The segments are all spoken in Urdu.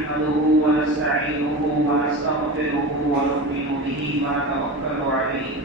نحمده ونستعينه ونستغفره ونؤمن به ونتوكل عليه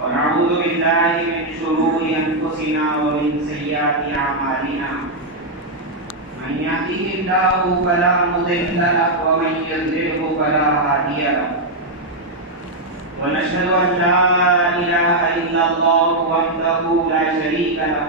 ونعوذ بالله من شرور أنفسنا ومن سيئات أعمالنا من يهده الله فلا مضل له ومن يضلله فلا هادي له ونشهد أن لا إله إلا الله وحده لا شريك له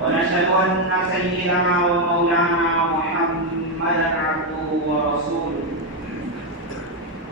ونشهد أن سيدنا ومولانا محمدا عبده ورسوله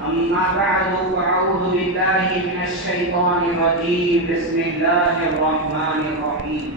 أما بعد فأعوذ بالله من الشيطان الرجيم بسم الله الرحمن الرحيم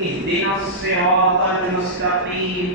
اهدنا الصراط المستقيم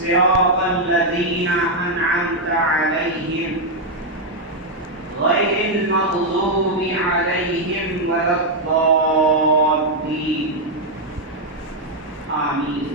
صراط الذين أنعمت عليهم غير المغضوب عليهم ولا الضالين آمین.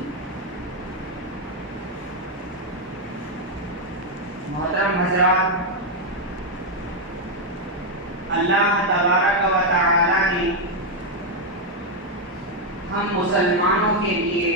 محترم حضرات، اللہ تبارک و تعالی نے ہم مسلمانوں کے لیے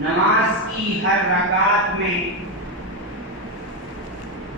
نماز کی ہر رکعت میں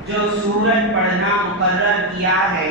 جو سورت پڑھنا مقرر کیا ہے،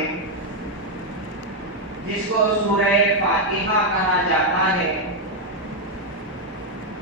جس کو سورہ فاتحہ کہا جاتا ہے،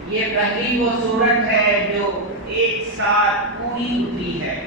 یہ پہلی وہ سورت ہے جو ایک ساتھ پوری اتری ہے،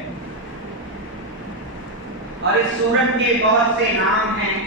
اور اس سورت کے بہت سے نام ہیں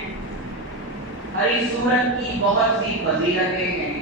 اور اس سورت کی بہت سی فضیلتیں ہیں.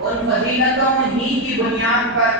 ان فضیلتوں ہی کی بنیاد پر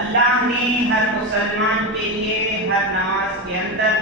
اللہ نے ہر مسلمان کے لیے ہر نماز کے اندر،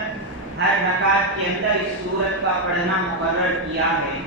ہر رکعت کے اندر اس سورت کا پڑھنا مقرر کیا ہے.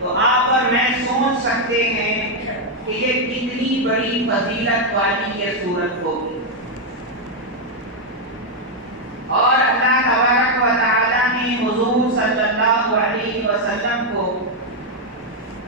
تو آپ اور میں سوچ سکتے ہیں کہ یہ کتنی بڑی فضیلت والی یہ سورت ہوگی. اور اللہ تبارک و تعالی نے حضور صلی اللہ علیہ وسلم کو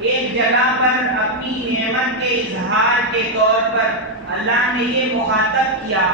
ایک جگہ پر اپنی نعمت کے اظہار کے طور پر اللہ نے یہ مخاطب کیا،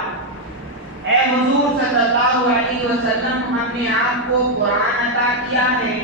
اے حضور صلی اللہ علیہ وسلم، ہم نے آپ کو قرآن عطا کیا ہے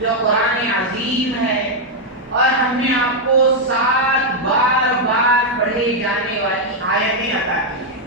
جو قرآن عظیم ہے، اور ہم نے آپ کو 7 بار پڑھے جانے والی آیتیں عطا کی ہیں.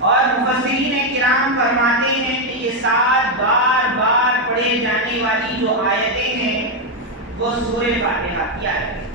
اور مفسرین کرام فرماتے ہیں کہ یہ 7 بار پڑھے جانے والی جو آیتیں ہیں وہ سورہ فاتحہ کی آیتیں.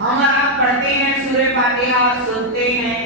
ہم آپ پڑھتے ہیں سورہ فاتحہ، سنتے ہیں،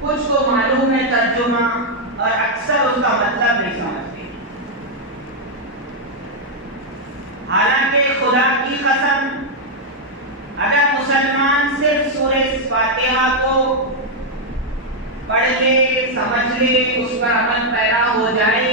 کچھ کو معلوم ہے ترجمہ اور اکثر اس کا مطلب نہیں سمجھتے. حالانکہ خدا کی قسم اگر مسلمان صرف سورہ فاتحہ کو پڑھ لے، سمجھ لے، اس پر عمل پیرا ہو جائے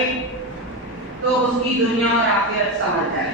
تو اس کی دنیا اور آخرت سمجھ جائے.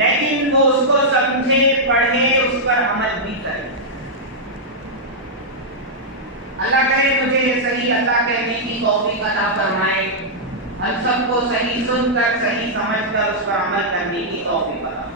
لیکن وہ اس کو سمجھے، پڑھے، اس پر عمل بھی کرے. اللہ کرے مجھے صحیح عطا کہنے کی توفیق عطا فرمائے، ہم سب کو صحیح سن کر، صحیح سمجھ کر اس پر عمل کرنے کی توفیق عطا فرمائے.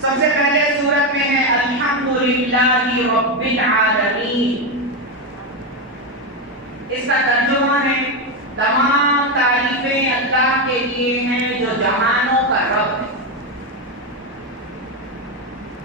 سب سے پہلے سورت میں ہے الحمدللہ رب العالمین. اس کا ترجمہ ہے تمام تعریفیں اللہ کے لیے ہیں جو جہانوں کا رب ہے.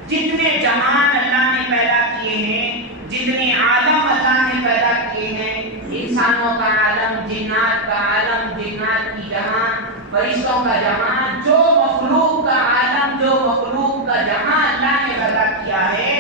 جتنے جہان اللہ نے پیدا کیے ہیں، جتنے عالم اللہ نے پیدا کیے ہیں، انسانوں کا عالم، جنات کا عالم، جنات کی جہان، فرشتوں کا جہان، جو مخلوق کا عالم، جو مخلوق کا جہان اللہ نے پیدا کیا ہے،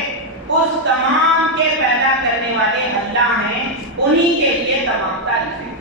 اس تمام کے پیدا کرنے والے اللہ ہیں. انہی کے لیے تمام تعریفیں.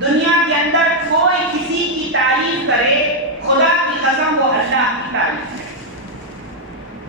دنیا کے اندر کوئی کسی کی تعریف کرے، خدا کی قسم وہ اللہ کی تعریف ہے.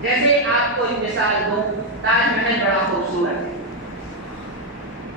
جیسے آپ کو ایک مثال دوں، تاج محل بڑا خوبصورت ہے.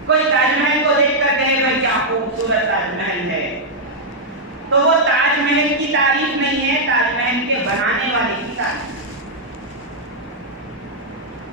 کوئی تاج محل کو دیکھ کر کہے بھائی کیا خوبصورت تاج محل ہے، تو وہ تاج محل کی تعریف نہیں ہے، تاج محل کے بنانے والے کی تعریف.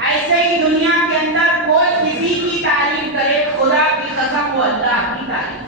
ایسے ہی دنیا کے اندر کوئی کسی کی تعریف کرے، خدا کی قسم وہ اللہ کی تعریف.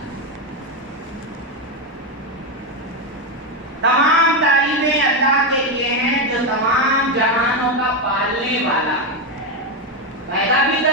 تمام تعریفیں اللہ کے لیے ہیں جو تمام جہانوں کا پالنے والا ہے.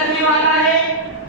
کرنے والا ہے،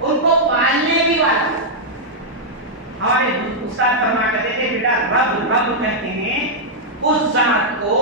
ان کو پالنے بھی والا ہے۔ ہمارے استاد فرمایا کرتے تھے بیٹا رب کہتے ہیں اس ذات کو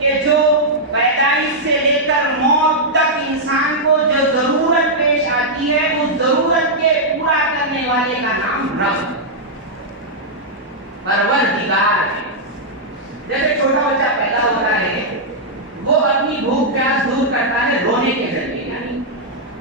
کہ جو پیدائش سے لے کر موت تک انسان کو جو ضرورت پیش آتی ہے اس ضرورت کے پورا کرنے والے کا نام رب پروردگار ہے۔ جیسے چھوٹا بچہ پیدا ہوتا ہے وہ اپنی بھوک پیاس دور کرتا ہے رونے کے ذریعے، یعنی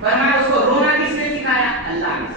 فرمایا اس کو رونا کس نے سکھایا؟ اللہ نے۔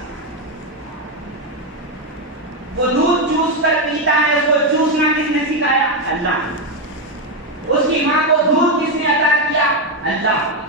وہ دودھ چوس کر پیتا ہے، اس کو چوسنا کس نے سکھایا؟ اللہ نے۔ اس کی ماں کو دودھ کس نے عطا کیا؟ اللہ نے۔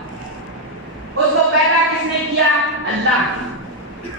اس کو پیدا کس نے کیا؟ اللہ نے۔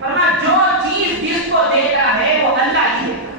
فرمایا جو چیز جس کو دیتا ہے وہ اللہ ہی دیتا ہے۔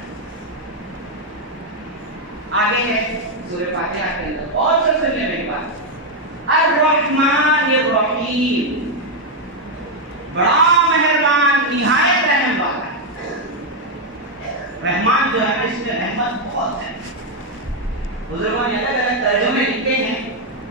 آگے ہے سورہ فاتحہ کے اندر اور سب سے میری بات، الرحمن الرحیم، بڑا مہربان نہایت رحم والا ہے۔ رحمان جو ہے اس میں رحمت بہت ہے۔ بزرگوں نے الگ الگ ترجمے لکھے ہیں،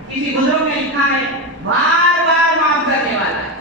کسی بزرگ نے لکھا ہے بار بار معاف کرنے والا ہے،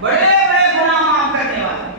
بڑے بڑے گناہ معاف کرنے والا ہے،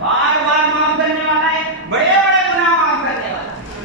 بار بار معاف کرنے والا ہے، بڑے بڑے گناہ معاف کرنے والا ہے،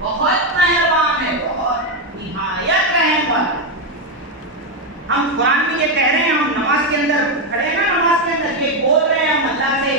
بہت مہربان ہے، بہت نہایت رحم والا ہے۔ ہم قرآن میں یہ کہہ رہے ہیں، ہم نماز کے اندر کھڑے ہیں نا، نماز کے اندر یہ بول رہے ہیں ہم اللہ سے،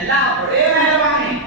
اللہ بڑے مہربان ہیں،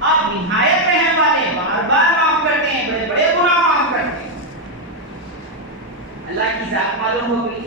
آپ نہایت رحم والے، بار بار معاف کرتے ہیں، بڑے بڑے گناہ معاف کرتے ہیں۔ اللہ کی ذات معلوم ہو گئی،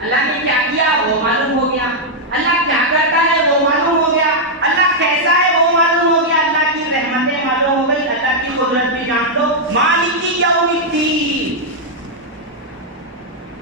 اللہ نے کیا کیا وہ معلوم ہو گیا، اللہ کیا کرتا ہے وہ معلوم ہو گیا، اللہ کیسا ہے وہ معلوم ہو گیا، اللہ کی رحمتیں معلوم ہو گئی، اللہ کی قدرت بھی جان لو۔ مالک یوم الدین،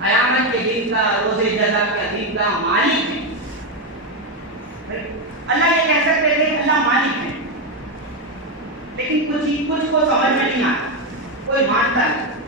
قیامت کے دن کا، روز جزا کے دن کا مالک ہے۔ اللہ یہ کہہ سکتے تھے اللہ مالک ہے، لیکن کچھ کو سمجھ میں نہیں آتا، کوئی مانتا نہیں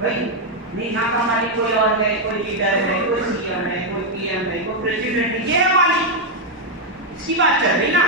بھائی نہیں، یہاں کا مالک کوئی اور ہے، کوئی لیڈر ہے، کوئی سی ایم ہے، کوئی پی ایم ہے، کوئی پریزیڈنٹ ہے، یہ ہے مالک، اس کی بات چل رہی نا،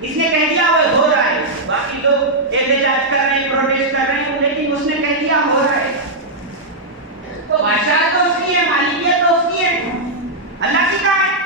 اس نے کہہ دیا وہ ہو رہا ہے، باقی لوگ احتجاج کر رہے ہیں، پروٹیسٹ کر رہے ہیں، لیکن اس نے کہہ دیا ہو رہا ہے، تو بادشاہ تو اس کی ہے، مالکیت تو اس کی ہے، اللہ کی کہاں ہے؟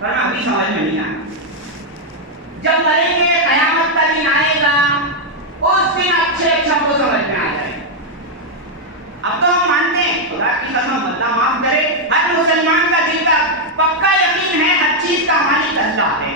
ورنہ ابھی سمجھ میں نہیں آیا۔ جب مریں گے قیامت کا دن آئے گا، اس دن اچھے سب کو سمجھ میں آ جائے گا۔ اب تو ہم مانتے ہیں خدا کی قسم اللہ معاف کرے، ہر مسلمان کا دل کا پکا یقین ہے ہر چیز کا مالک اللہ ہے،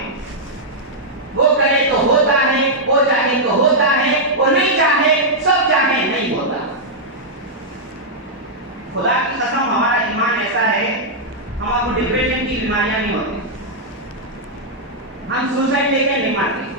وہ کرے تو ہوتا ہے، وہ چاہے تو ہوتا ہے، وہ نہیں چاہے سب چاہے نہیں ہوتا۔ خدا کی قسم ہمارا ایمان ایسا ہے، ہمارا ڈپریشن کی بیماریاں نہیں ہوتی، ہم سوسائڈ لے کے نہیں مارتے،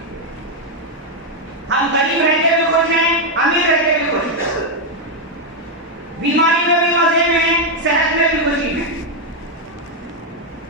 ہم غریب رہ کے بھی خوش ہیں، امیر رہ کے بھی خوش ہیں، بیماری میں بھی مزے میں ہیں، صحت میں بھی خوشی میں۔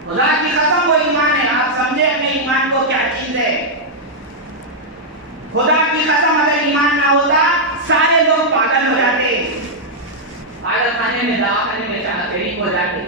خدا کی قسم وہ ایمان ہے، آپ سمجھے اپنے ایمان کو کیا چیز ہے۔ خدا کی قسم اگر ایمان نہ ہوتا سارے لوگ پاگل ہو جاتے، پاگل خانے میں دواخانے میں چاہا فیری ہو جاتے۔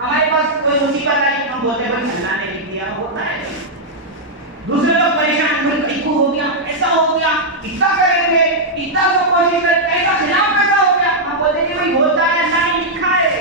ہمارے پاس کوئی مصیبت آئی ہم بولتے بھائی اللہ نے لکھ دیا، ہوتا ہے۔ دوسرے لوگ پریشان ہوئے، ہو گیا ایسا ہو گیا، اتنا کریں گے، اتنا سب کوشش کریں، ایسا خلاف کیسا ہو گیا، ہم بولتے کہ بھائی ہوتا ہے، اللہ نے لکھا ہے۔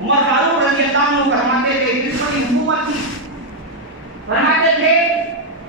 عمر فاروق رضی اللہ عنہ فرماتے تھے جس کو حکومت تھی، فرماتے تھے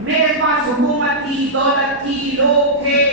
میرے پاس حکومت تھی، دولت تھی، لوگ تھے،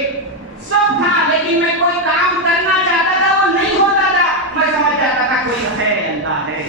سب تھا، لیکن میں کوئی کام کرنا چاہتا تھا وہ نہیں ہوتا تھا، میں سمجھ جاتا تھا کوئی ہے اللہ ہے،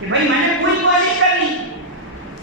کہ بھائی میں نے پوری کوشش کر لی،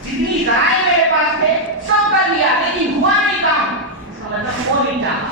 جتنی ذرائع میرے پاس تھے سب کر لیا، لیکن ہوا نہیں کام، اس کا مطلب وہ نہیں چاہا۔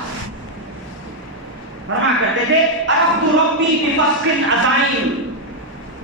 فرما کرتے تھے عرفت ربی بفسق العزائم،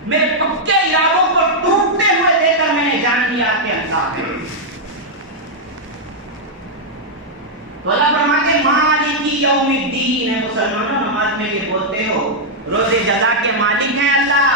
میرے پکے ارادوں کو ٹوٹتے ہوئے دیکھ کر میں نے جان لیا کہ اللہ ہے۔ تو اللہ فرماتے مالک یوم الدین ہے، مسلمانوں نماز میں یہ بولتے ہو روز جزا کے مالک ہیں اللہ،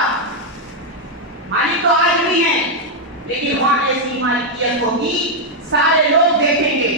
مالک تو آج بھی ہیں، لیکن وہاں ایسی مالکیت ہوگی سارے لوگ دیکھیں گے،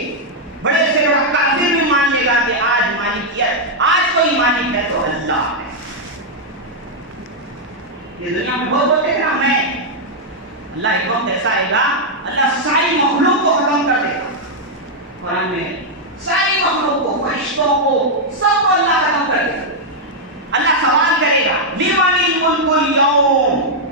بڑے سے بڑا کافر بھی مان لے گا کہ آج مالکیت، آج کوئی مالک ہے تو اللہ ہے۔ یہ دنیا میں بہت ہوتے تھے نا، میں اللہ ایک وقت ایسا آئے گا اللہ ساری مخلوق کو ختم کر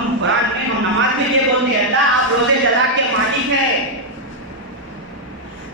ہم قرآن میں ہم نماز میں یہ بولتے ہیں اللہ آپ روزے جزا کے مالک ہیں،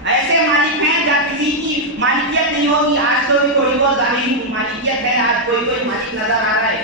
ایسے مالک ہیں جہاں کسی کی مالکیت نہیں ہوگی. آج تو بھی تھوڑی بہت ظاہری مالکیت ہے، آج کوئی مالک نظر آ رہا ہے،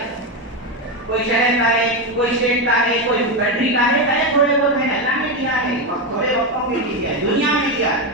کوئی شہر کا ہے، کوئی اسٹیٹ کا ہے، کوئی کنٹری کا ہے، تھوڑے بہت ہے. اللہ نے دیا ہے، تھوڑے وقتوں کے لیے دیا ہے، دنیا میں دیا ہے،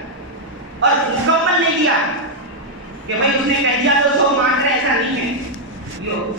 اور مکمل نہیں دیا کہ بھائی اس نے کہہ دیا تو سو مان رہے، ایسا نہیں ہے.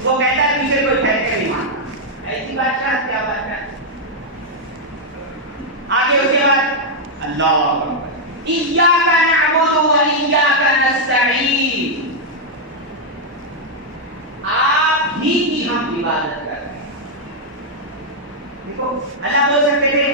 وہ کہتا ہے پیچھے کوئی ٹھہر کے نہیں مانتا. ایسی بادشاہ کیا بات ہے. آگے اس کے بعد اللہ ایاک نعبد و ایاک نستعین، آپ ہی کی ہم عبادت کرتے ہیں. دیکھو اللہ بول سکتے تھے،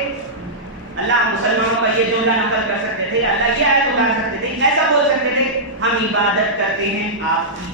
اللہ مسلمانوں کا یہ جملہ نقل کر سکتے تھے، اللہ یہ آیت اتار سکتے تھے، ایسا بول سکتے تھے ہم عبادت کرتے ہیں آپ کی.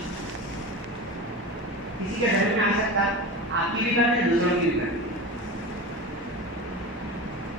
کسی کے گھر میں آ سکتا، آپ کی بھی کرتے ہیں، دوسروں کی بھی کرتے ہیں.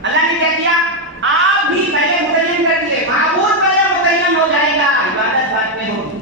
اللہ نے کیا کیا؟ آپ بھی پہلے متعین کر دیے، معبود پہلے متعین ہو جائے گا، عبادت بعد میں ہوگی.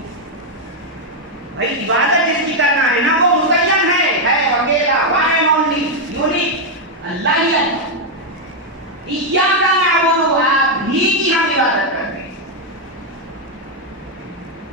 بھائی عبادت جس کی کرنا ہے نا وہ متعین ہے اکیلا، ون اینڈ اونلی، یونیک اللہ ہی ہے. ایاک نعبد، آپ ہی کی ہم عبادت کرتے ہیں.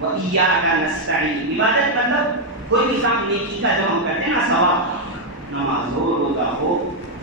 و ایاک نستعین، عبادت مطلب کوئی بھی کام نیکی کا جو ہم کرتے ہیں نا، ثواب، نماز ہو، روزہ ہو،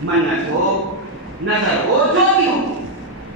منت ہو، نظر ہو، جو بھی ہو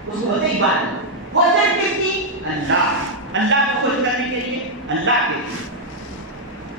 اس کو ہوتے عبادت. وہ صرف کس کی؟ اللہ کو خوش کرنے کے لیے، اللہ کے لیے.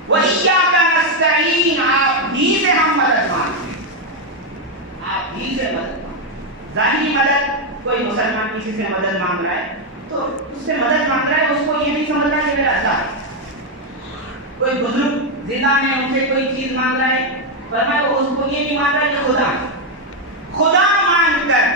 وَإِيَّاكَ نَسْتَعِينُ، آپ ہی سے ہم مدد مانگتے ہیں، آپ ہی سے مدد مانگتے. ظاہری مدد، کوئی مسلمان کسی سے مدد مانگ رہا ہے تو اس سے مدد مانگ رہا ہے، اس کو یہ نہیں سمجھنا کہ میرا اللہ ہے. کوئی بزرگ زندہ میں ان سے کوئی چیز مانگ رہا ہے، فرمایا وہ اس کو یہ نہیں مان رہا ہے کہ خدا مان کر،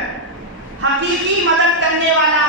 حقیقی مدد کرنے والا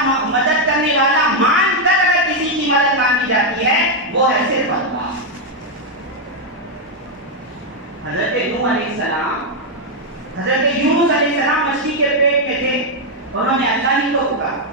مان کر اگر کسی کی مدد مانگی جاتی ہے وہ ہے صرف اللہ. حضرت نوح علیہ السلام، حضرت یونس علیہ السلام مچھلی کے پیٹ میں تھے، انہوں نے اللہ ہی کو پکارا.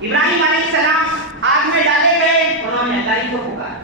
ابراہیم علیہ السلام آگ میں ڈالے گئے، انہوں نے اللہ ہی کو پکارا.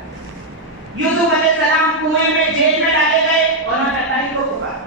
یوسف علیہ السلام کنویں میں جیل میں ڈالے گئے، انہوں نے اللہ ہی کو پکارا.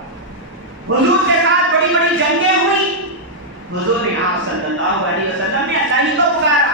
حضور کے ساتھ بڑی بڑی جنگیں ہوئی، حضور آپ صلی اللہ علیہ وسلم نے اللہ ہی کو پکارا.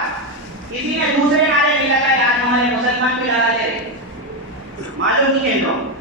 کسی نے دوسرے نعرے نہیں لگائے، آج ہمارے مسلمان بھی لگا لے رہے، معلوم نہیں ہے لوگ.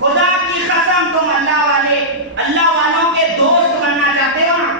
خدا کی قسم تم اللہ والوں کے دوست بننا چاہتے ہو نا،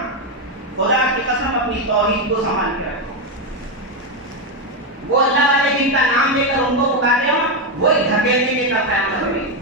خدا کی قسم اپنی توحید کو سنبھال کے رکھو. وہ اللہ والے جن کا نام لے کر ان کو پکارے ہو، وہی دھکیلنے کے کا قیامت ہوگی.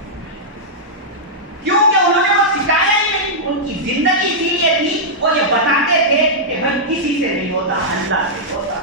کیونکہ انہوں نے وہ سکھایا ہی نہیں، ان کی زندگی اسی لیے تھی، وہ یہ بتاتے تھے کہ بھائی کسی سے نہیں ہوتا، اللہ سے ہوتا.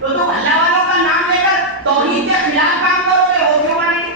تو تم اللہ والوں کا نام لے کر توحید کے خلاف کام کرو گے، وہ کیوں بنے گے؟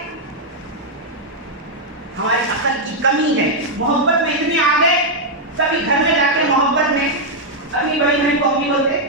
ہمارے عقل کی کمی ہے، محبت میں اتنے آ گئے، کبھی گھر میں جا کے محبت میں کبھی بڑی بہن کو امی بولتے،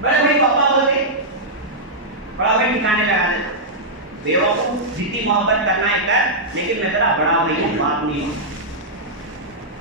بڑے بھائی کو ابا بولتے، بڑا بھائی ٹھکانے لگا دیتا. بیوقوف، جتنی محبت کرنا ہے کر، لیکن میں تیرا بڑا بھائی ہوں، باپ نہیں ہوں.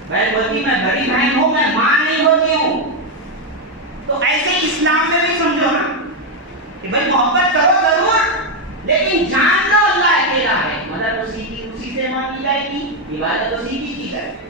بہن بولتی میں بڑی بہن ہوں، میں ماں نہیں ہوتی ہوں. تو ایسے اسلام میں بھی سمجھو نا کہ بھائی محبت کرو ضرور، لیکن جان لو اللہ اکیلا ہے، مدد اسی سے مانگی جائے گی، عبادت اسی کی جائے گی.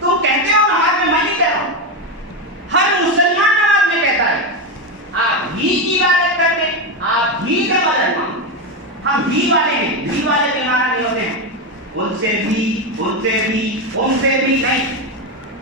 تو کہتے ہو نماز میں، میں نہیں کہہ رہا ہوں، ہر مسلمان نماز میں کہتا ہے آپ ہی کی عبادت کرتے، آپ ہی سے مدد مانگتے. ہم بھی والے ہیں، بھی والے بیمار نہیں ہوتے ہیں، ان سے بھی نہیں،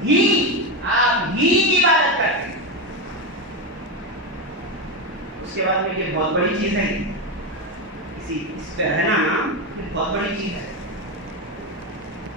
ہی آپ ہی کی عبادت کرتے ہیں. اس کے بعد میں یہ بہت بڑی چیز ہے، اس پہ رہنا نا بہت بڑی چیز ہے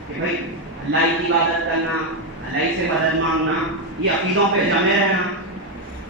کہ بھائی اللہ کی عبادت کرنا، اللہ سے مدد مانگنا، یہ عقیدوں پہ جمے رہنا.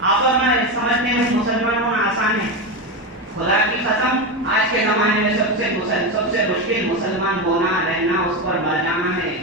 آپ اور میں سمجھنے میں مسلمان ہونا آسان ہے. خدا کی قسم آج کے زمانے میں سب سے مشکل مسلمان ہونا، رہنا، اس پر مر جانا ہے.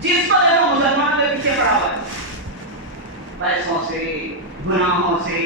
جس کو دیکھو مسلمان کے پیچھے پڑا ہوا ہے، پیسوں سے، گناہوں سے،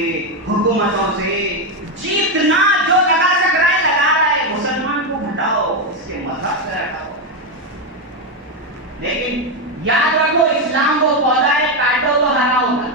حکومتوں سے، جتنا جو لگا سک رہا ہے لگا رہا ہے. مسلمان کو ہٹاؤ، اس کے مذہب سے ہٹاؤ. لیکن یاد رکھو اسلام وہ پودا ہے، کاٹو تو ہرا ہوگا.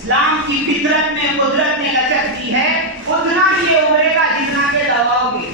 اسلام کی فطرت میں قدرت نے لچک دی ہے، اتنا ہی یہ ابھرے گا جتنا کہ دباؤ گے۔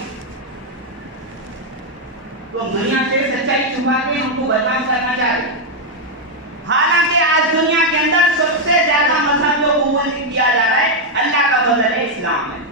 تو دنیا سے سچائی چھپا کے ہم کو بدنام کرنا چاہ رہے، حالانکہ آج دنیا کے اندر سب سے زیادہ مذہب جو قبول کیا جا رہا ہے اللہ کا فضل ہے، اسلام ہے۔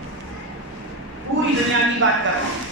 پوری دنیا کی بات کر رہا ہوں۔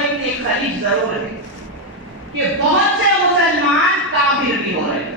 لیکن ایک خلیج ضرور ہے کہ بہت سے مسلمان کافر بھی ہو رہے ہیں،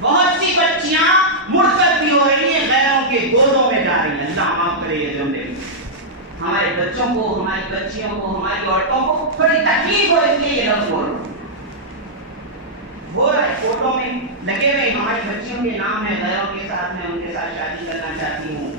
بہت سی بچیاں مرتد بھی ہو رہی ہیں، غیروں کے گودوں میں جا رہی ہیں۔ اللہ معاف کرے یہ جملے، ہمارے بچوں کو، ہماری بچیوں کو، ہماری عورتوں کو بڑی تکلیف ہو، اس لیے یہ لفظ بول رہا ہو رہا ہے۔ فوٹو میں لگے ہوئے ہماری بچیوں کے نام ہے، غیروں کے ساتھ میں ان کے ساتھ شادی کرنا چاہتی ہوں،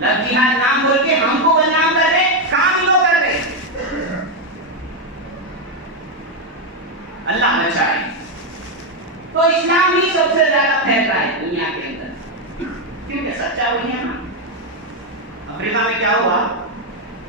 لفظ جہاد نام بول کے ہم کو بدنام کر رہے، کام لوگ کر رہے۔ اللہ بچائے۔ تو اسلام ہی سب سے زیادہ پھیل رہا ہے دنیا کے اندر، کیونکہ سچا وہی ہے نا۔ افریقہ میں کیا ہوا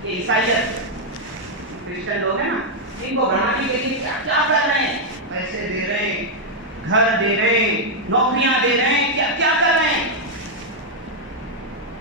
کہ عیسائیت، کرسچن لوگ ہیں نا، ان کو بڑھانے کے لیے کیا کیا کر رہے ہیں، پیسے دے رہے ہیں، گھر دے رہے ہیں، نوکریاں دے رہے ہیں، کیا کیا کر رہے ہیں،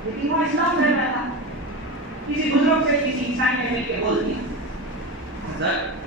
لیکن وہ اسلام پھیل رہا تھا۔ کسی بزرگ سے کسی عیسائی نے مل کے بول دیا، حضرت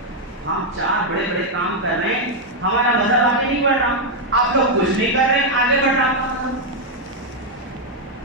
ہم 4 بڑے بڑے کام کر رہے ہیں، ہمارا مذہب آگے نہیں بڑھ رہا، آپ لوگ کچھ نہیں کر رہے، آگے بڑھ رہا۔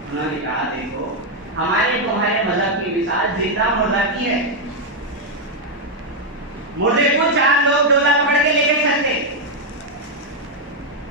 انہوں نے کہا دیکھو ہمارے تمہارے مذہب کی مثال زندہ مردہ کی ہے، مردے کو 4 لوگ ڈولا پکڑ کے لے کے چلتے،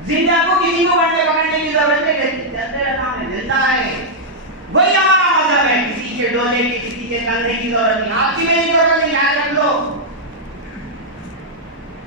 زندہ کو کسی کو پکڑنے کی ضرورت نہیں، چلتے رہتا ہے، زندہ ہے، وہی ہمارا مذہب ہے، کسی کے ڈولے کی، کسی کے کندھے کی ضرورت نہیں، آپ کی میری ضرورت نہیں، یاد رکھ لو۔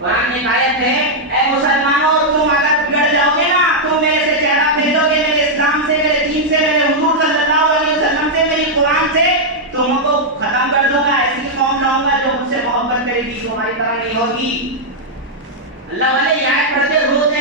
قرآن میں آیت ہے، اے مسلمانوں تم اگر بگڑ جاؤ گے نا، تم میرے سے چہرہ پھیرو گے، میرے اسلام سے، میرے دین سے، میرے حضور صلی اللہ علیہ وسلم سے، میری قرآن سے، تم کو ختم کر دوں گا، ایسی قوم لاؤں گا جو مجھ سے محبت کرے گی، تمہاری طرح نہیں ہوگی۔ اللہ والے یہ آیت پڑھتے روتے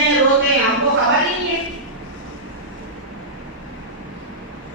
ہیں، ہم کو خبر ہی نہیں ہے۔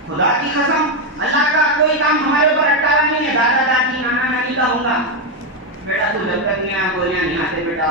خدا کی قسم اللہ کا کوئی کام ہمارے اوپر اٹکارا نہیں ہے، دادا دادی نانا نانی کا ہوں گا، بیٹا تو جب تک نہیں آیا گولیاں نہیں آتے، بیٹا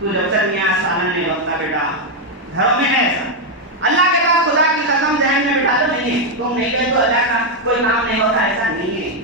تو جب تک نہیں آیا سالن نہیں ہوتا، بیٹا گھروں میں ہے ایسا۔ اللہ کے پاس خدا کی قسم ذہن میں بٹھا دو نہیں ہے، تم نہیں گئے تو اللہ کا کوئی کام نہیں ہوتا، ایسا نہیں ہے۔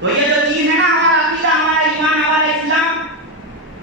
تو یہ جو چیز ہے نا، ہمارا عقیدہ، ہمارا ایمان، ہمارا اسلام،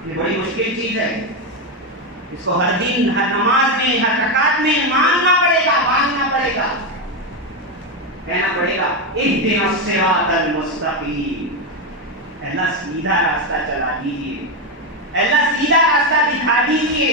یہ بڑی مشکل چیز ہے، اس کو ہر دن، ہر نماز میں، ہر رکعت میں ماننا پڑے گا، کہنا پڑے گا اہدنا الصراط المستقیم، اللہ سیدھا راستہ چلا دیجیے، اللہ سیدھا راستہ دکھا دیجیے۔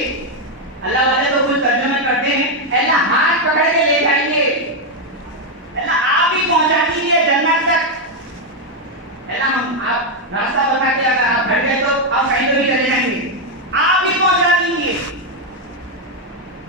اللہ والے تو کچھ ترجمے کرتے ہیں، اللہ ہاتھ پکڑ کے لے جائیے، اللہ آپ ہی پہنچا دیجیے جنت تک، اللہ ہم آپ راستہ بتا کے اگر آپ ہٹ گئے تو آپ کہیں تو بھی چلے جائیں گے، آپ ہی پہنچا دیجیے۔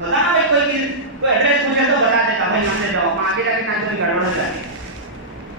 بتا نا بھائی کوئی ایڈریس پوچھے تو بتا دیتا، بھائی یہاں سے جاؤ، وہاں آگے جا کے کہاں سے گڑبڑ ہو جاتی ہے،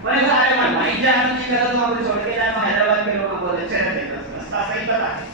بولے گا ارے میں وہیں جانا نہیں چاہتا تو آپ کو چھوڑ کے جائے، حیدرآباد کے لوگ بہت اچھے رہتے ہیں، راستہ صحیح پتا ہے،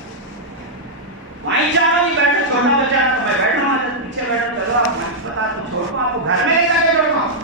وہیں جانا نہیں، بیٹھا چھوٹا بچہ تو میں بیٹھا ہوں پیچھے بیٹھا، چلو آپ بتا تو چھوڑو، آپ کو گھر میں لے جا کے چھوڑتا ہوں۔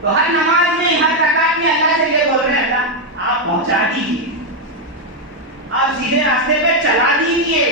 تو ہر نماز میں، ہر رکعت میں اللہ سے یہ بول رہے ہیں، اللہ آپ پہنچا دیجیے، آپ سیدھے راستے پہ چلا دیجیے،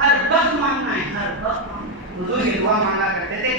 ہر وقت مانگنا ہے، ہر وقت مانگنا۔ حضور یہ دعا مانگا کرتے تھے،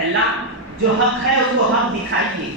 اللہ جو حق ہے اس کو حق دکھائیے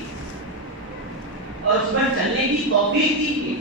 اور اس پر چلنے کی توفیق دیجیے،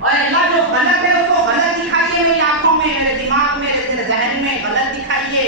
اور اللہ جو غلط ہے اس کو غلط دکھائیے، میری آنکھوں میں، میرے دماغ میں، میرے ذہن میں غلط دکھائیے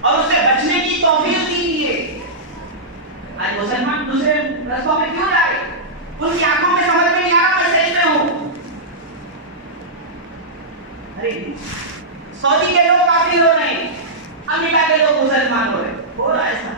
اور اس سے بچنے کی توفیق دیجیے۔ آج مسلمان دوسرے رستوں میں کیوں جا رہے؟ ان کی آنکھوں میں سمجھ میں نہیں آ رہا میں صحیح میں ہوں۔ سعودی کے لوگ کافر ہو رہے ہیں، امریکہ کے لوگ مسلمان ہو رہے ہیں، ہو رہا ہے ایسا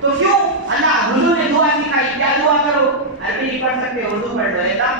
تو کیوں؟ اللہ حضور نے دعا سکھائی، کیا دعا کرو؟ عربی نہیں پڑھ سکتے اردو پڑھ لو، ایسا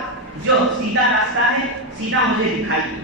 جو سیدھا راستہ ہے سیدھا مجھے دکھائیے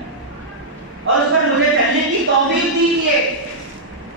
اور اس پر مجھے چلنے کی توفیق دیجیے،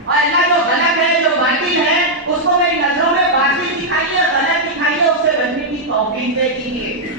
اور اللہ جو غلط ہے، جو باطل ہے، اس کو میری نظروں میں باطل دکھائیے، غلط دکھائیے، اس سے بچنے کی توفیق دے دیجیے۔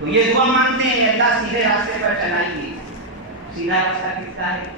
تو یہ دعا مانگتے ہیں، اللہ سیدھے راستے پر چلائیے۔ سیدھا راستہ کس کا ہے؟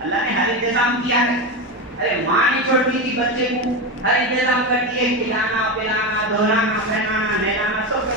اللہ نے ہر انتظام کیا ہے، ارے ماں نہیں چھوڑتی تھی بچے کو، ہر انتظام کرتی ہے، کھلانا پلانا دھلانا پہنانا نہلانا سب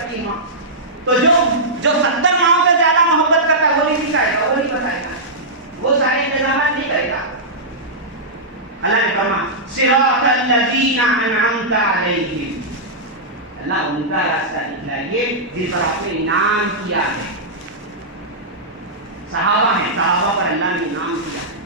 صراط الذین انعمت علیہم، اللہ ان کا راستہ دکھلائیے جن پر آپ نے انعام کیا ہے. صحابہ ہیں، صحابہ پر اللہ نے انعام کیا ہے.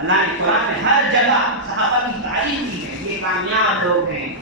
اللہ نے قرآن میں ہر جگہ صحابہ کی تعریف کی ہے. یہ کامیاب لوگ ہیں،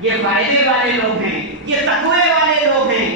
یہ فائدے والے لوگ ہیں، یہ تقوی والے لوگ ہیں،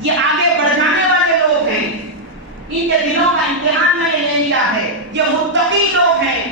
یہ آگے بڑھ جانے والے لوگ ہیں، ان کے دلوں کا امتحان میں نے لے لیا ہے، یہ متقی لوگ ہیں،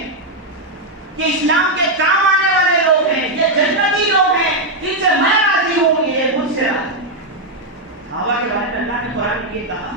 یہ اسلام کے کام آنے والے لوگ ہیں، یہ جنتی لوگ ہیں، ان سے میں راضی ہوں، یہ مجھ سے راضی. صحابہ کے بارے میں اللہ نے قرآن میں یہ کہا.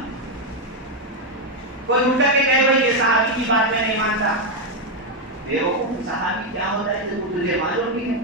کوئی اٹھ کر کے کہے بھائی یہ صحابی کی بات میں نہیں مانتا. بیوقوف، صحابی کیا ہوتا ہے تجھے معلوم نہیں ہے؟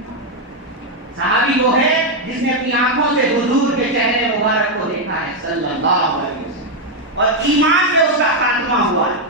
صحابی وہ ہے جس نے اپنی آنکھوں سے حضور کے چہرے مبارک کو دیکھا ہے صلی اللہ علیہ وسلم، اور ایمان میں اس کا خاتمہ ہوا ہے.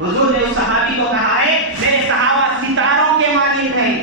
حضور نے اس صحابی کو کہا ہے میرے صحابہ ستاروں کے مانند ہیں،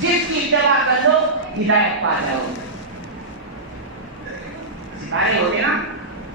جس کی اتباع کر لو ہدایت پا جاؤ. ستارے ہوتے نا،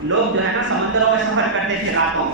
لوگ جو ہے نا سمندروں میں سفر کرتے تھے راتوں،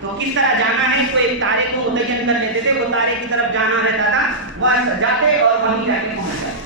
تو کس طرح جانا ہے کوئی ایک تارے کو متعین کر لیتے تھے، وہ تارے کی طرف جانا رہتا تھا، وہاں جاتے اور وہیں جا کے پہنچ جاتے.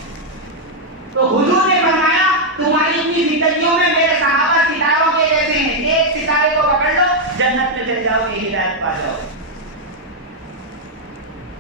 تو حضور نے فرمایا تمہاری اتنی زندگیوں میں میرے صحابہ ستاروں کے جیسے ہیں، ایک ستارے کو پکڑ لو جنت میں چلے جاؤ گے، ہدایت پا جاؤ.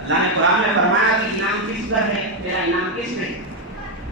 اللہ نے قرآن میں فرمایا کہ انعام کس پر ہے، میرا انعام کس پر؟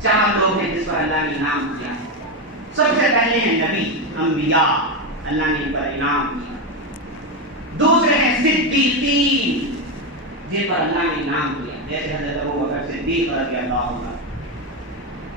4 لوگ ہیں جس پر اللہ نے انعام کیا. سب سے پہلے ہیں نبی، انبیاء، اللہ نے ان پر انعام کیا. دوسرے ہیں صدیقین، جن پر اللہ نے انعام کیا، جیسے حضرت ابوبکر صدیق رضی اللہ عنہ،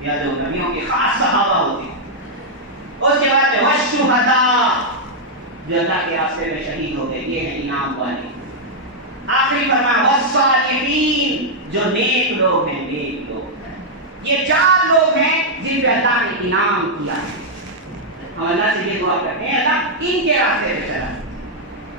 یا جو نبیوں کے خاص صحابہ ہوتے ہیں. اس کے بعد والشہداء، جو اللہ کے راستے میں شہید ہو گئے، یہ ہیں انعام والے. آخری فرمایا والصالحین، جو نیک لوگ ہیں، نیک لوگ. یہ 4 لوگ ہیں جن پہ اللہ نے انعام کیا ہے. ہم اللہ سے یہ دعا کرتے ہیں اللہ ان کے راستے پہ چلا،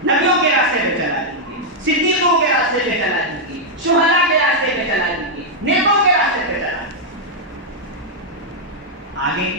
نبیوں کے راستے پہ چلا دیجیے، صدیقوں کے راستے پہ چلا دیجیے، شہداء کے راستے پہ چلا دیجیے، نیکوں کے راستے پہ چلا دیجیے. آگے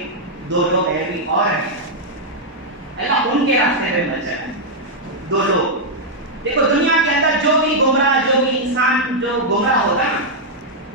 2 لوگ بھی اور ہیں، اللہ ان کے راستے پہ مت چلائیں. 2 لوگ دیکھو، دنیا کے اندر جو بھی گمراہ، جو بھی انسان جو گمراہ ہوتا ہے نا،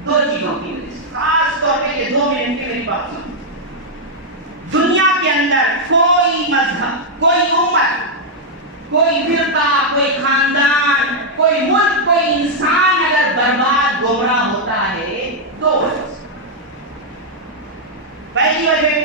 2 چیزوں کی وجہ سے. خاص طور پہ یہ 2 منٹ کی میری بات سنو. دنیا کے اندر کوئی مذہب، کوئی امت، کوئی فرقہ، کوئی خاندان، کوئی ملک، کوئی انسان اگر برباد گمراہ ہوتا ہے 2 وجہ سے. پہلی وجہ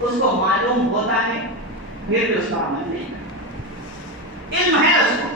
اس کو معلوم ہوتا ہے پھر بھی اس کا عمل نہیں کرتا. علم ہے اس کو،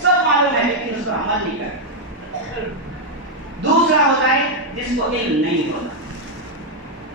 سب معلوم ہے لیکن اس کا عمل نہیں کرتا. دوسرا ہوتا ہے جس کو علم نہیں ہوتا،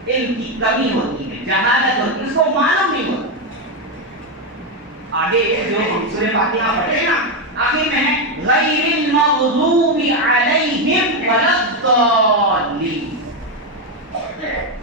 علم کی کمی ہوتی ہے، جہالت ہوتی ہے، اس کو معلوم نہیں ہوتا. آگے جو ہم سورہ فاتحہ پڑھتے ہیں نا، آخر میں ہے غیر المغضوب علیہم ولا الضالین.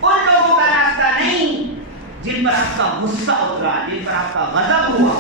ان لوگوں کا راستہ نہیں جن پر آپ کا غصہ اترا، جن پر آپ کا غضب ہوا.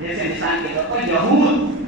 جیسے مثال کے طور پر یہود،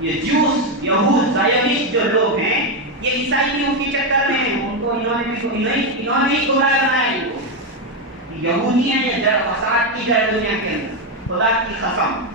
یہ جوس، یہود، زائونسٹ جو لوگ ہیں، یہ عیسائیوں کے چکر میں ہیں. ان کو انہوں نے ہی گمراہ بنایا. ان کو یہودی ہیں، یہ جڑ فساد کی جڑ دنیا کے اندر، خدا کی قسم.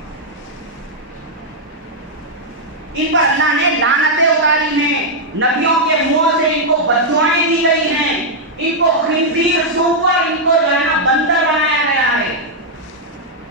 ان پر اللہ نے لعنتیں اتاری ہیں، نبیوں کے منہ سے ان کو بددعائیں دی گئی ہیں، ان کو خنزیر، سور، ان کو جو ہے نا بندر بنایا گیا ہے.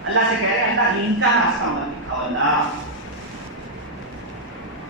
اللہ سے کہہ رہے ہیں اللہ ان کا راستہ مت دکھاؤ اللہ.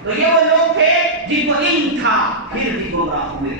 تو یہ وہ لوگ تھے جن کو علم تھا پھر بھی گمراہ ہوئے.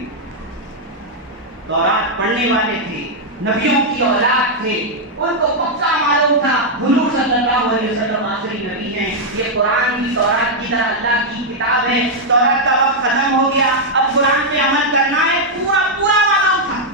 تورات پڑھنے والے تھے، نبیوں کی اولاد تھے، ان کو پکا معلوم تھا حضور صلی اللہ علیہ وسلم آخری نبی ہیں. یہ قرآن کی تورات کی طرح اللہ کی کتاب ہے. تورات کا وقت ختم ہو گیا، اب قرآن پہ عمل کرنا ہے، پورا معلوم تھا،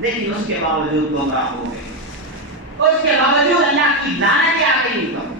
لیکن اس کے باوجود گمراہ ہو گئے. اس کے باوجود اللہ کی لعنتیں آ گئی ان پر.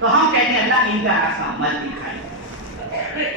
تو ہم کہتے ہیں اللہ ان کا راستہ مت دکھائے.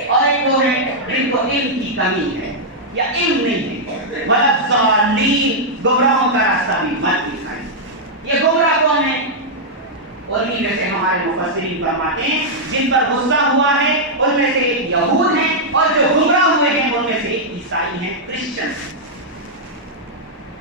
اور ایک وہ ہے جن کو علم کی کمی ہے یا علم نہیں ہے، والضالین، گمراہوں کا راستہ بھی مت دکھائیں. یہ گمراہ کون ہے؟ انہی میں سے ہمارے مفسرین فرماتے ہیں جن پر غصہ ہوا ہے ان میں سے ایک یہود ہیں، اور جو گمراہ ہوئے ہیں ان میں سے ایک عیسائی ہیں، کرسچن.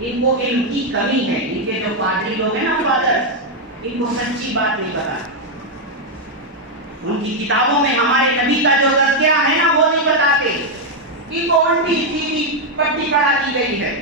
ان کو علم کی کمی ہے. ان کے جو پادری لوگ ہیں نا، فادرز، ان کو سچی بات نہیں پتا. ان کی کتابوں میں ہمارے نبی کا جو تذکرہ ہے نا وہ نہیں بتاتے، ان کو الٹی سیدھی پٹی پڑھا دی گئی ہے۔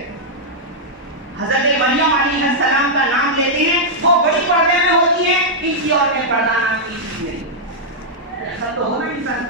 حضرت مریم علیہ السلام کا نام لیتے ہیں، وہ بڑی پردے میں ہوتی ہے، کسی اور میں پردہ نام کی چیز نہیں، ایسا تو ہونا نہیں سر۔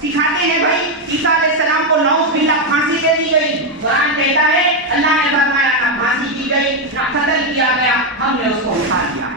سکھاتے ہیں بھائی عیسیٰ علیہ السلام کو نعوذ باللہ پھانسی دے دی گئی، قرآن کہتا ہے اللہ نے فرمایا نہ پھانسی دی گئی نہ قتل کیا گیا، ہم نے اس کو اٹھا لیا۔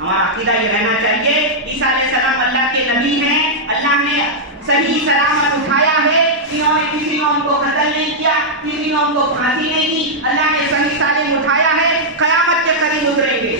ہمارا عقیدہ یہ رہنا چاہیے عیسیٰ علیہ السلام اللہ کے نبی ہیں، اللہ نے صحیح سلامت اٹھایا ہے، کسی نے ان کو قتل نہیں کیا، کسی نے ان کو پھانسی نہیں دی، اللہ نے صحیح سالم اٹھایا ہے، قیامت کے قریب اتریں گے۔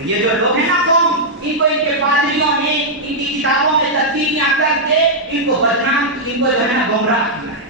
یہ جو لوگ ہیں نا قوم، ان کو ان کے پادریوں نے ان کی کتابوں میں تبدیلیاں کر کے ان کو بدنام، ان کو جو ہے نا گمراہ کیا ہے۔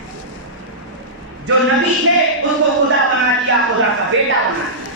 جو نبی تھے اس کو خدا بنا دیا، خدا کا بیٹا بنا دیا۔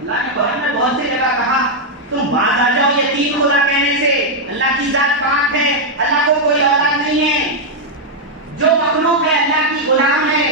اللہ نے قرآن میں بہت سی جگہ کہا تم باز آ جاؤ یہ تین خدا کہنے سے، اللہ کی ذات پاک ہے، اللہ کو کوئی اولاد نہیں ہے، جو مخلوق ہے اللہ کی غلام ہے۔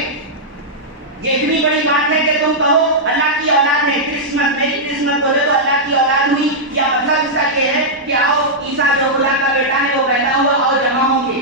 یہ اتنی بڑی بات ہے کہ تم کہو اللہ کی اولاد ہے، کرسمس میری کرسمس بولے تو اللہ کی اولاد ہوئی، یا مطلب اس کا یہ ہے کہ آؤ عیسیٰ جو خدا کا بیٹا ہے وہ پیدا ہوا اور جمع ہوں گے۔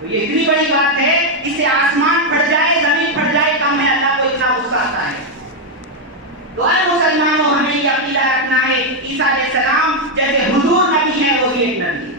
تو یہ اتنی بڑی بات ہے، اسے آسمان پھٹ جائے زمین پھٹ جائے کم ہے، اللہ کو اتنا غصہ آتا ہے۔ تو اے مسلمانوں ہمیں یہ عقیدہ رکھنا ہے عیسیٰ علیہ السلام جیسے حضور نبی ہیں وہ بھی ایک نبی ہے۔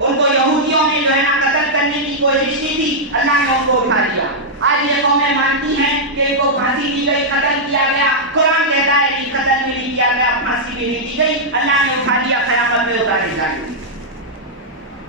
ان کو یہودیوں نے جو ہے نا قتل کرنے کی کوشش کی تھی، اللہ نے ان کو اٹھا لیا۔ آج یہ قومیں مانتی ہیں کہ ان کو پھانسی دی گئی، قتل کیا گیا، قرآن کہتا ہے کہ قتل بھی نہیں کیا گیا، پھانسی بھی نہیں دی گئی، اللہ نے اٹھا لیا، قیامت میں اتارے جائیں گے۔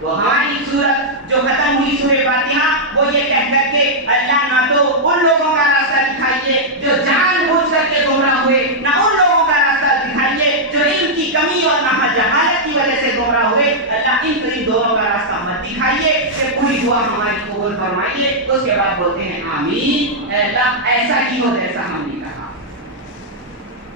تو ہماری صورت جو ختم ہوئی سورہ فاتحہ وہ یہ کہہ کر کے اللہ نہ تو ان لوگوں کا راستہ دکھائیے جو جان بوجھ کر کے گمراہ ہوئے، نہ ان لوگوں کا راستہ دکھائیے جو علم کی کمی اور نہ جہالت کی وجہ سے گمراہ ہوئے۔ اللہ ان دونوں کا راستہ مت دکھائیے، کہ پوری دعا ہماری قبول فرمائیے۔ اس کے بعد بولتے ہیں آمین، اے اللہ ایسا ہی ہو جیسا ہم نے کہا۔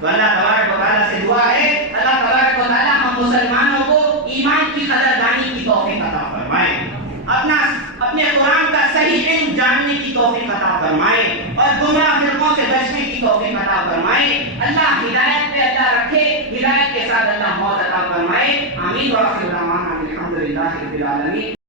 تو اللہ تبارک و تعالیٰ سے دعا ہے اللہ تبارک و تعالیٰ ہم مسلمانوں کو ایمان کی قدردانی کی توفیق عطا فرمائے، اپنے قرآن کا صحیح علم جاننے کی توفیق عطا فرمائے، اور گمراہ فرقوں سے بچنے کی توفیق عطا فرمائے۔ اللہ ہدایت پہ اللہ رکھے، ہدایت کے ساتھ اللہ موت عطا فرمائے۔ آمین۔ وآخر دعوانا الحمدللہ رب العالمین۔